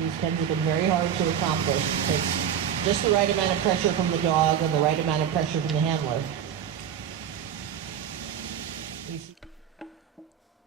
These pens have been very hard to accomplish. It takes just the right amount of pressure from the dog and the right amount of pressure from the handler.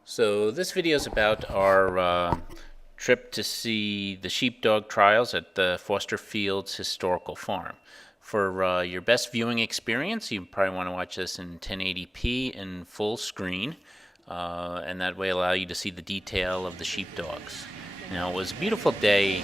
So this video is about our trip to see the sheepdog trials at the Fosterfields Historical Farm. For your best viewing experience, you probably want to watch this in 1080p in full screen, and that way allow you to see the detail of the sheepdogs. Now, it was a beautiful day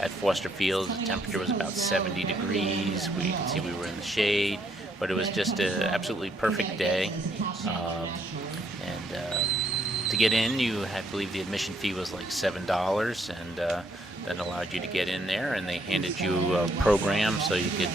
at Fosterfields. The temperature was about 70 degrees. We could see we were in the shade, but it was just an absolutely perfect day. To get in, I believe the admission fee was like $7, and that allowed you to get in there, and they handed you a program so you could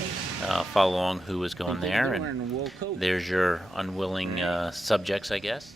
follow along who was going there, and there's your unwilling subjects, I guess.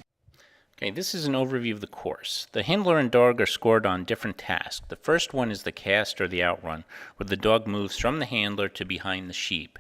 Okay, this is an overview of the course. The handler and dog are scored on different tasks. The first one is the cast or the outrun, where the dog moves from the handler to behind the sheep.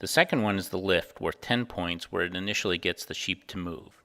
The second one is the lift, worth 10 points, where it initially gets the sheep to move.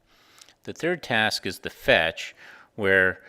The third task is the fetch, where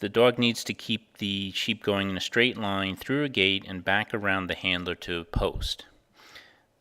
the dog needs to keep the sheep going in a straight line through a gate and back around the handler to a post.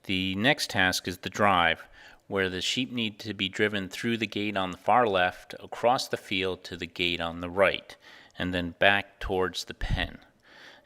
The next task is the drive, where the sheep need to be driven through the gate on the far left, across the field to the gate on the right, and then back towards the pen.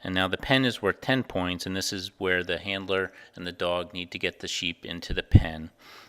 And now the pen is worth 10 points, and this is where the handler and the dog need to get the sheep into the pen.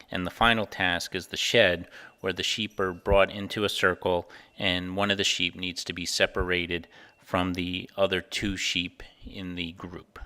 And the final task is the shed, where the sheep are brought into a circle and one of the sheep needs to be separated from the other two sheep in the group.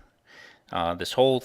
This whole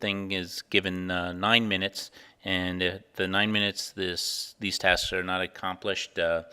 thing is given 9 minutes, and at the 9 minutes these tasks are not accomplished, the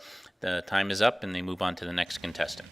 time is up and they move on to the next contestant.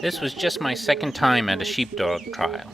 This was just my second time at a sheepdog trial.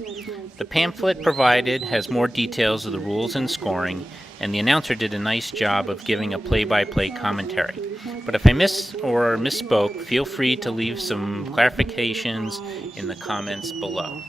The pamphlet provided has more details of the rules and scoring, and the announcer did a nice job of giving a play-by-play commentary. But if I misspoke, feel free to leave some clarifications in the comments below.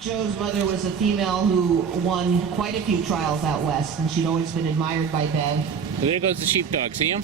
Joe's mother was a female who won quite a few trials out west, and she'd always been admired by Bev. So there goes the sheepdog. See him?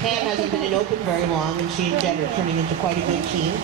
Pam hasn't been in open very long, and she and Jen are turning into quite a good team.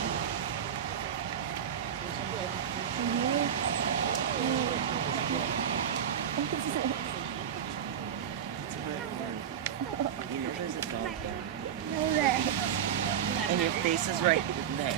And your face is right there.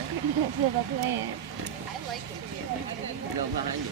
I like it. You don't mind it.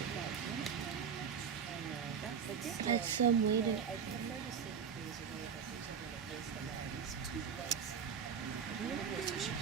That's some way to...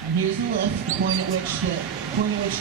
And here's the lift, the point at which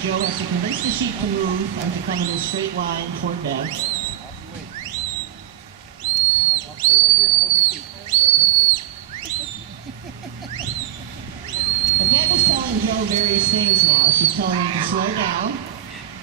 Joe has to convince the sheep to move and to come in a straight line toward Bev. And Bev was telling Joe various things now. She's telling him to slow down.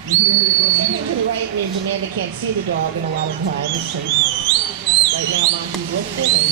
Sitting to the right means Amanda can't see the dog in a lot of times. So right now Monty's lifted and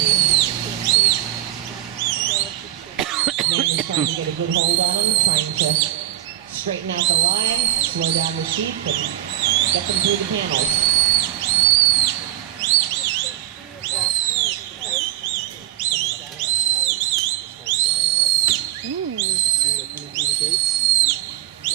Amanda's trying to get a good hold on him, trying to straighten out the line, slow down the sheep, and get them through the panels.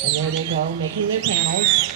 And there they go, making their panels.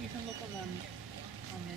You can look on them on the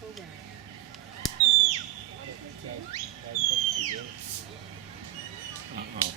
program. Uh-oh.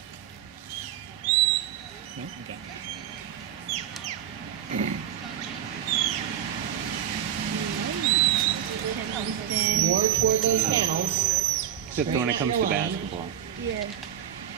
Okay. More toward those panels. Except when it comes to basketball. Yeah.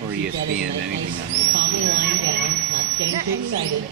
Or ESPN, anything on ESPN. Calmly lying down, not getting too excited.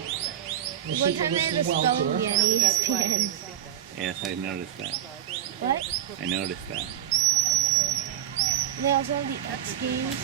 The One sheep are time I had a listening well to spelling her. bee on ESPN. Yes, I noticed that. What? I noticed that. They also have the X Games.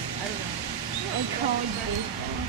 Like college baseball.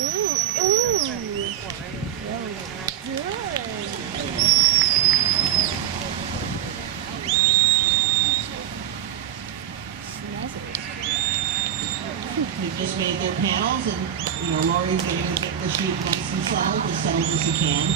Ooh, really good. They've just made their panels, and Lori's going to get the sheep nice and settled, as settled as you can.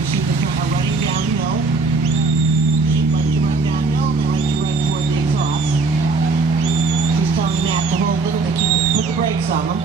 The sheep are running downhill. Sheep like to run downhill, and they like to run toward the exhaust. She's telling Matt to hold them and put the brakes on them.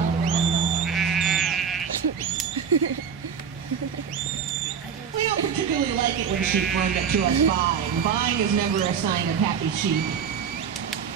We don't particularly like it when sheep run to us buying. Buying is never a sign of happy sheep.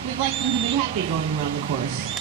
We'd like them to be happy going around the course.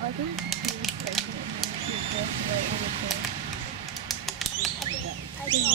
I think he's pregnant. He's just right in the face. I think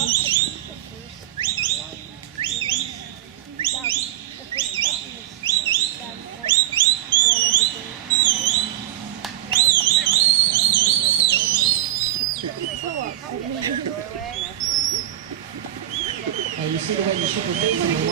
Now you see the way the sheep are facing. They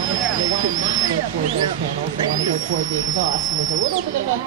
want to not go toward those panels. They want to go toward the exhaust. And there's a little bit of a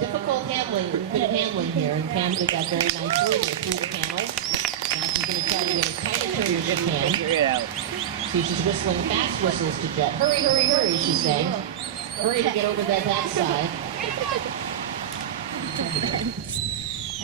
difficult bit of handling here. And Pam did that very nicely. They threw the panels. Now she's going to try to get as tight a turn as she can. Figure it out. See, she's whistling fast whistles to Jet. Hurry, hurry, hurry, she's saying. Hurry to get over that backside.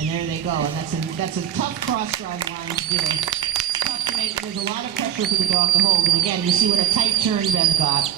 And there they go. And that's a tough cross-drive line to do. It's tough to make. There's a lot of pressure for the dog to hold. And again, you see what a tight turn Bev got.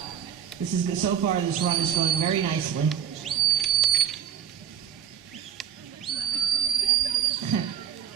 So far, this run is going very nicely.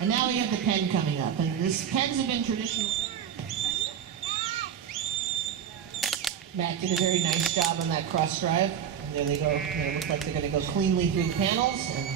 And now we have the pen coming up. And this pens have been traditional. Matt did a very nice job on that cross drive. And there they go. It looks like they're going to go cleanly through the panels. And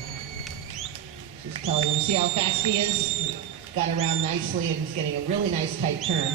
she's telling them, see how fast he is? Got around nicely and he's getting a really nice tight turn.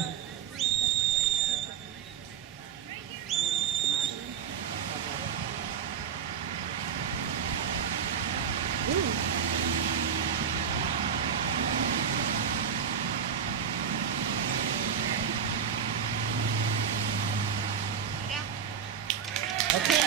Okay.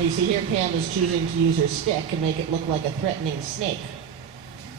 You see here Pam is choosing to use her stick and make it look like a threatening snake.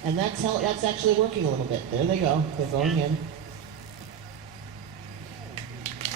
And that's actually working a little bit. There they go. They're going in.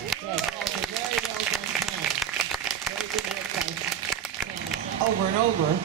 Yes, that was a very well done Pam. Very good work by Pam. Over and over.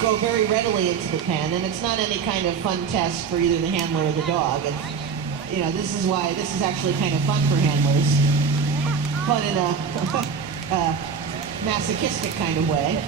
Go very readily into the pen, and it's not any kind of fun test for either the handler or the dog. And this is why this is actually kind of fun for handlers. Fun in a masochistic kind of way.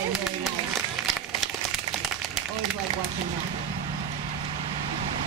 Very nice. Always like watching that.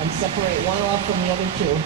And separate one off from the other two.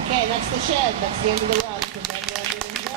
Okay, that's the shed. That's the end of the run. So then you're under the go.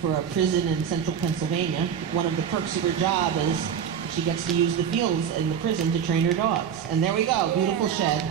For a prison in central Pennsylvania, one of the perks of her job is she gets to use the fields in the prison to train her dogs. And there we go, beautiful shed.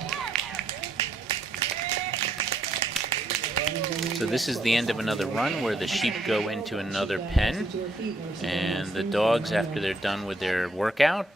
So this is the end of another run where the sheep go into another pen, and the dogs, after they're done with their workout,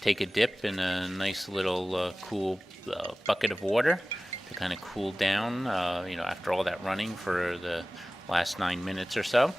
take a dip in a nice little cool bucket of water to kind of cool down, after all that running for the last 9 minutes or so.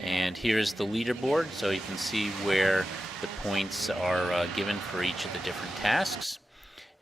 And here's the leaderboard, so you can see where the points are given for each of the different tasks.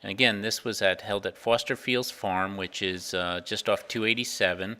And again, this was held at Fosterfields Farm, which is just off 287,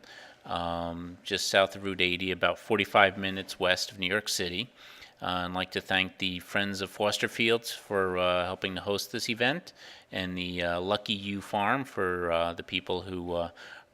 just south of Route 80, about 45 minutes west of New York City. I'd like to thank the Friends of Fosterfields for helping to host this event, and the Lucky You Farm for the people who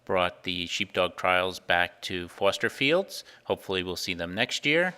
brought the sheepdog trials back to Fosterfields. Hopefully we'll see them next year.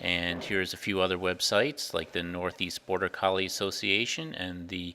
And here's a few other websites like the Northeast Border Collie Association and the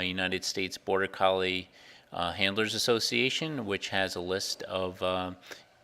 United States Border Collie Handlers Association, which has a list of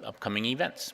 upcoming events.